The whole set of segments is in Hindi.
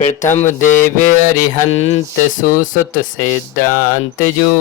प्रथम देव अरिहंत सुसुत सिद्धांत जो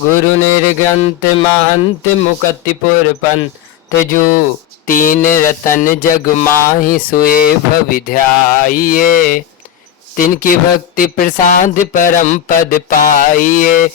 गुरु निर्ग्रंथ महंत मुकतिपुर पंथ जो तीन रतन जग माहि सुए भविध्याइए तिनकी भक्ति प्रसाद परम पद पाइए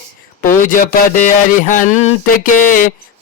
पूजो पद अरिहंत के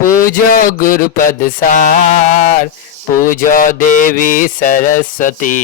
पूजो गुरु पद सार पूजो देवी सरस्वती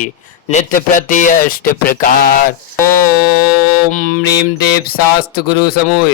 नित्य प्रति अष्ट प्रकार। ओम ह्रीम देव शास्त्र गुरु समूह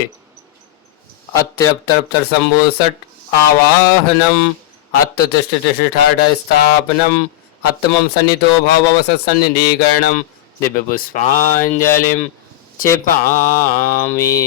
अत्र संबोसट आवाहनम अत्तिष्ठ तिष्ठाठ स्थापनम अत्तमं सन्निधो भव सन्निधिकरणम दिव्य पुष्पांजलिम क्षिपामि।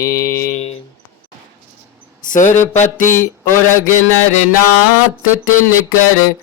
सुरपति उरग नर नाथ तिनकर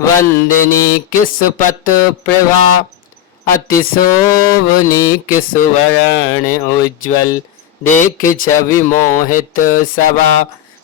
वंदनी किसपत प्रभा अति शोभनी किसुवर्ण उज्ज्वल देख छवि मोहित सभा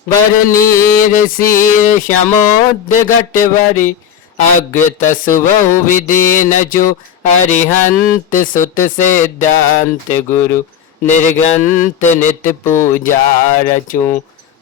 बरनीर शीर शमोद घट भरी अग्रत सुबहु विधि नचु अरिहंत सुत सिद्धांत गुरु निर्ग्रंथ नित पूजा रचू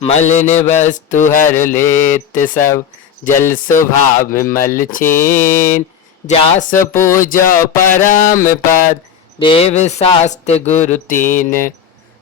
मलिन वस्तु हर लेत सब जल स्वभाव विमल छीन जास पूजो परम पद देव शास्त्र गुरु तीन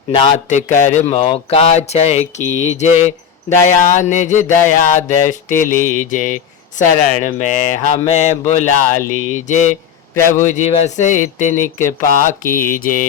नाथ कर मौका क्षय कीजे दया निज दया दृष्टि लीजे शरण में हमें बुला लीजे प्रभु जी बस इतनी कृपा कीजे।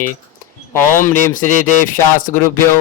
ओम ह्रीम श्री देव शास्त्र गुरुभ्यो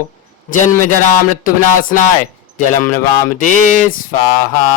जन्म जरा मृत्यु विनाशनाय जलम नवाम दे स्वाहा।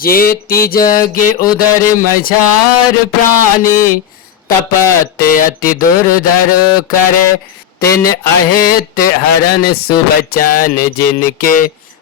जेति जगे उदर मझार प्राणी तपत अति दुर्धर करे तिन अहित हरन सुबचन जिनके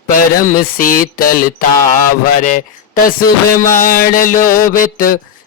परम शीतलता भरे तसुभ मान लोभित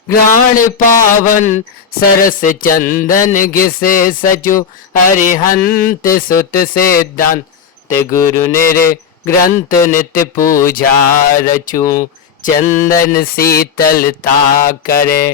घ्राण पावन सरस चंदन घिसे सचु अरिहंत सुत सिद्धांत गुरु निर ग्रंथ नित्य पूजा रचू चंदन शीतलता करे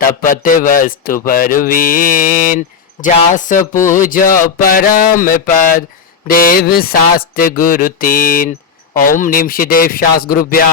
तपत वस्तु परवीन जास पूजो परम पद देव शास्त्र गुरु तीन। ओम नीम श्री देव शास्त्र गुरुभ्या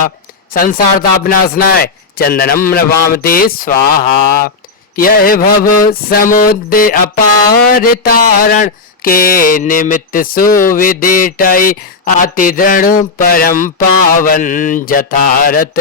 संसार तापनाशनाय चंदनम नवामते स्वाहा। यह भव समुद्र अपार तारण के निमित्त सुविदिटय अति दृढ़ परम पावन जथारथ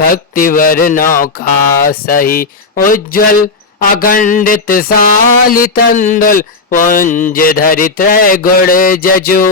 भक्ति वर नौका सही उज्ज्वल अखंडित साली तंदुल पुंज धरि त्रय गुण जजो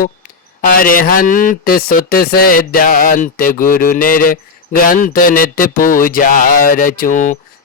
अरिहंत सुत सिद्धांत गुरु निर ग्रंथ नित्य पूजा रचू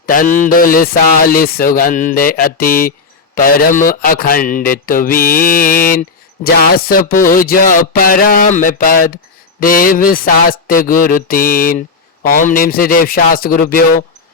तंदुल साली सुगंध अति परम अखंडित वीन जास पूजो परम पद देव शास्त्र गुरु तीन। ओम नीम श्री देव शास्त्र गुरुभ्यो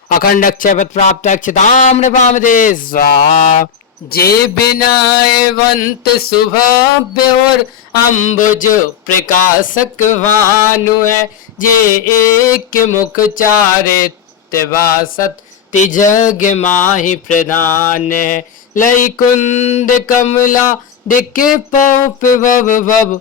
अखंड अक्षय पद प्राप्त अक्षताम नृपामदे स्वाहा। जे विनयवंत सुभव्य और अम्बुज प्रकाशक भानु है जे एक मुख चारित्र वासत तिजग माहि प्रधान है लई कुंद कमला दिक्के पौप भव भव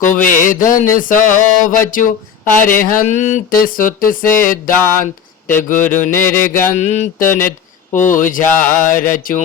कुवेदन सौवचु अरिहंत सुत सिद्धांत गुरु निर्गंत नित पूजा रचू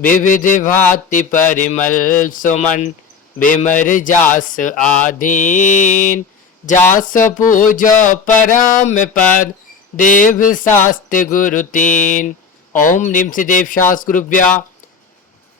विविध भांति परिमल सुमन बिमर जास आधीन जास पूजो परम पद देव शास्त्र गुरु तीन। ओम नीम श्री देव शास्त्र गुरुभ्या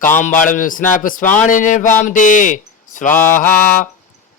कामबाण स्नाय पुष्पाणि निर्वाम दे स्वाहा।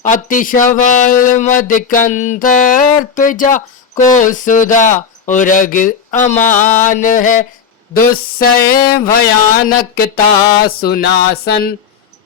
अतिशवल मद कंदर्प जा को सुधा उरग अमान है दुस्सह भयानकता सुनासन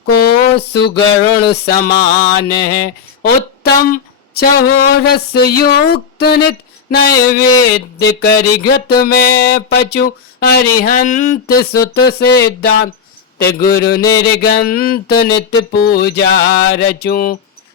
को सुगरुण समान है उत्तम छहो रस युक्त नित नैवेद्य करिघृत में पचु अरिहंत सुत सिद्धांत गुरु निर्गंत नित पूजा रचू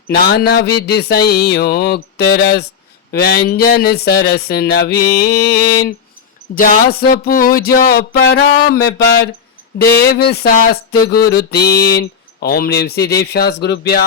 नाना विधि संयुक्त रस व्यंजन सरस नवीन जास पूजो परम पद देव शास्त्र गुरु तीन। ओम ह्रीं श्री देव शास्त्र गुरुभ्या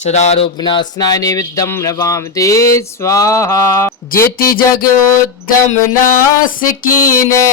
सदारोप विनाशनाय निविद्धम नमामि स्वाहा। जेति जग उद्यम नाश कीने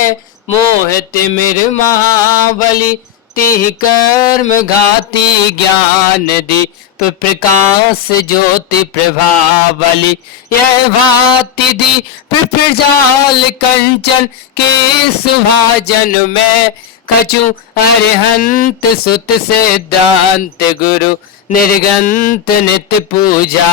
मोहित मिर महाबली तिहि कर्म घाती ज्ञान दीप प्रकाश ज्योति प्रभावली। यह भांति दीप प्रजाल कंचन के सुभाजन में कछु अरिहंत सुत सिद्धांत गुरु निर्गंत नित्य पूजा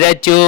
रचो।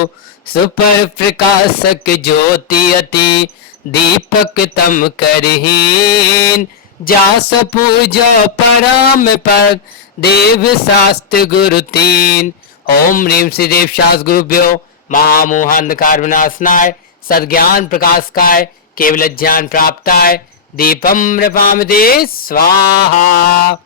सुपर प्रकाशक ज्योति अति दीपक तम करहीन। जास पूजो परम पद देव शास्त्र गुरु तीन। ओम ह्रीं श्री देव शास्त्र गुरुभ्यो महामोहांधकार विनाशनाय सद्ज्ञान प्रकाशकाय केवल ज्ञान प्राप्ताय दीपम नमामि स्वाहा।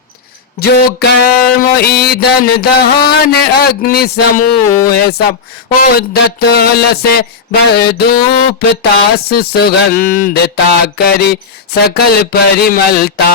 जो कर्म ईंधन दहन अग्नि समूह सब उद्दत लसे भर धूप तास सुगंधता करी सकल परिमलता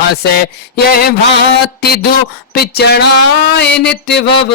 हसे। यह भांति धूप चढ़ाए नित्य भव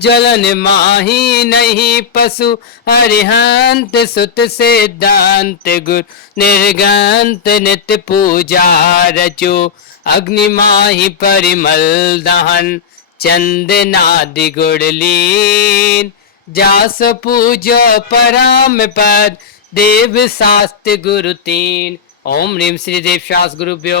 जलन माही नहीं पशु अरिहंत सुत सिद्धांत गुरु निर्गंत नित्य पूजा रचो। अग्नि माही परिमल दहन चंदनादि गुड़लीन। जास पूजो परम पद देव शास्त्र गुरु तीन। ओम ह्रीं श्री देव शास्त्र गुरुभ्यो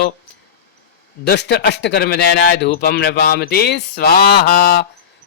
दुष्ट अष्टकर्म दैनाय धूपम नमामि स्वाहा।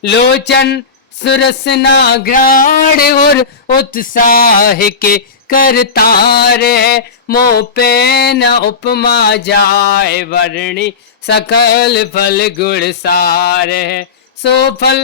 लोचन सुरसना ग्राण और उत्साह के करतार है मोपे न उपमा जाए वर्णी सकल फल गुण सार है। सो फल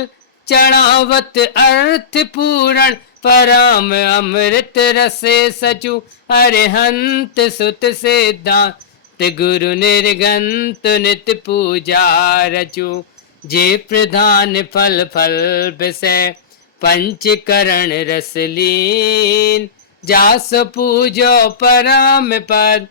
चढ़ावत अर्थ पूर्ण परम अमृत रसे सचु अरिहंत सुत सिद्धांत गुरु निर्गंत नित्य पूजा रचु। जे प्रधान फल फल विषय पंचकरण रसलीन। जास पूजो परम पद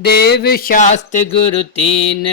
देव शास्त्र गुरु तीन।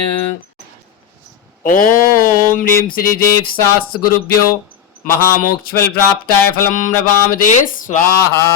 ओम ह्रीं श्री देव शास्त्र गुरुभ्यो महामोक्ष फल प्राप्ताय फलम नमामि स्वाहा।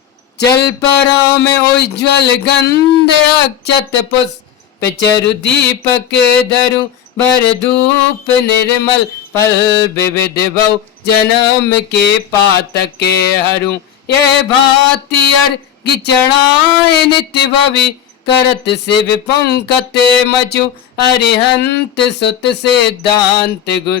जल परम उज्ज्वल गंध अक्षत पुष्प चरु दीपक धरु भर धूप निर्मल फल विविध बहु जन्म के पातक हरू। यह भांति अर्घ्य चढ़ाए नित्य भवि करत शिव पंकत मचु अरिहंत सुत सिद्धांत गुरु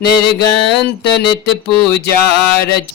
निर्गंत नित्य पूजा रच।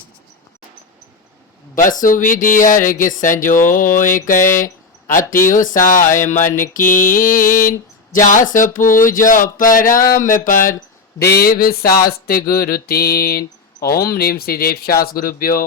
बसु विधि अर्घ्य संजोय कै अति उत्साह मन कीन। जास पूजो परम पद देव शास्त्र गुरु तीन। ओम ह्रीं श्री देव शास्त्र गुरुभ्यो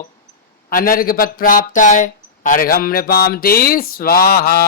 अनर्घ पद प्राप्ताय अर्घम नमामि स्वाहा।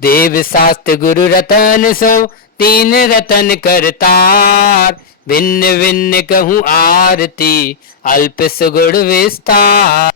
देव शास्त्र गुरु रतन सो तीन रतन करतार। भिन्न भिन्न कहूँ आरती अल्प सुगुण विस्तार।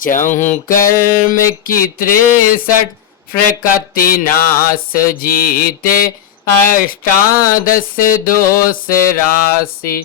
चहु कर्म की 63 प्रकृति नाश जीते अष्टादश दोष राशि।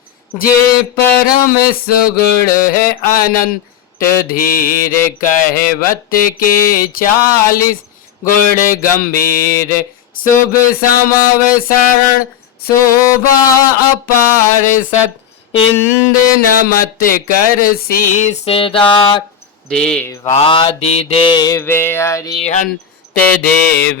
जे परम सुगुण है अनंत धीर कहवत के 40 गुण गंभीर। शुभ समावसरण शोभा अपार सत इंद्र नमत कर शीसदार। देवादि देव अरिहंत देव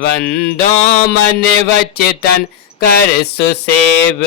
वंदो मन वचतन कर सुसेव।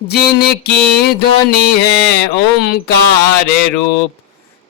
जिनकी ध्वनि है ओंकार रूप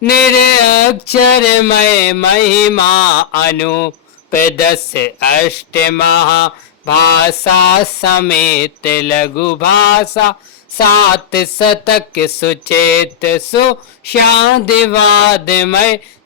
निरक्षरमय महिमा अनूप। 10 अष्ट महाभाषा समेत लघु भाषा 7 शतक सुचेत सुशादिवादमय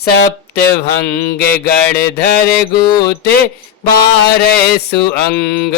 सप्तभंग गणधर गूते 12 सुअंग।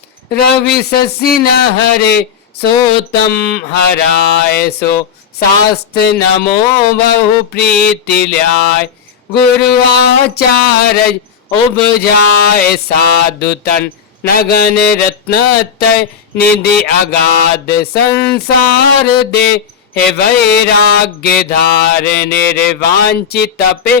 रवि शशि न हरे सोतम हराय सो शास्त्र नमो बहु प्रीति ल्याय। गुरु आचार्य उपजाए साधु तन नगन रत्न तय निधि अगाध संसार दे हे वैराग्य धार निर्वांचित पे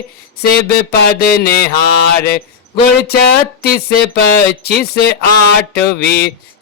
शिव पद निहार गुण 36 25 8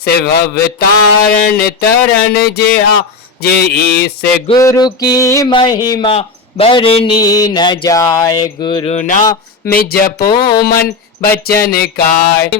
से भव तारण तरन जिहा जे ईस गुरु की महिमा बरनी न जाए गुरु नाम जपो मन बचन काय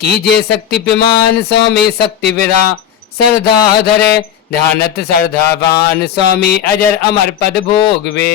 कीजे शक्ति पिमान स्वामी शक्ति विरा श्रद्धा धरे ध्यानत श्रद्धावान स्वामी अजर अमर पद भोगवे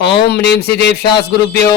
ओम ह्रीम श्री देव शास गुरुभ्यो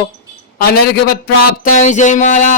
अनर्घवत प्राप्त जय माला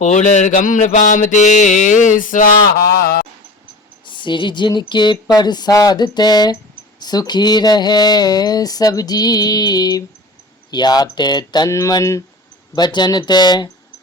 पूर्णगम नृपामते स्वाहा श्री जिनके प्रसाद ते सुखी रहे सब जीव या ते तन मन बचन ते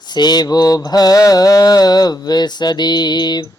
सेवो भव्य सदैव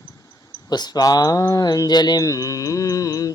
पुष्पांजलिं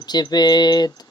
चिपेत।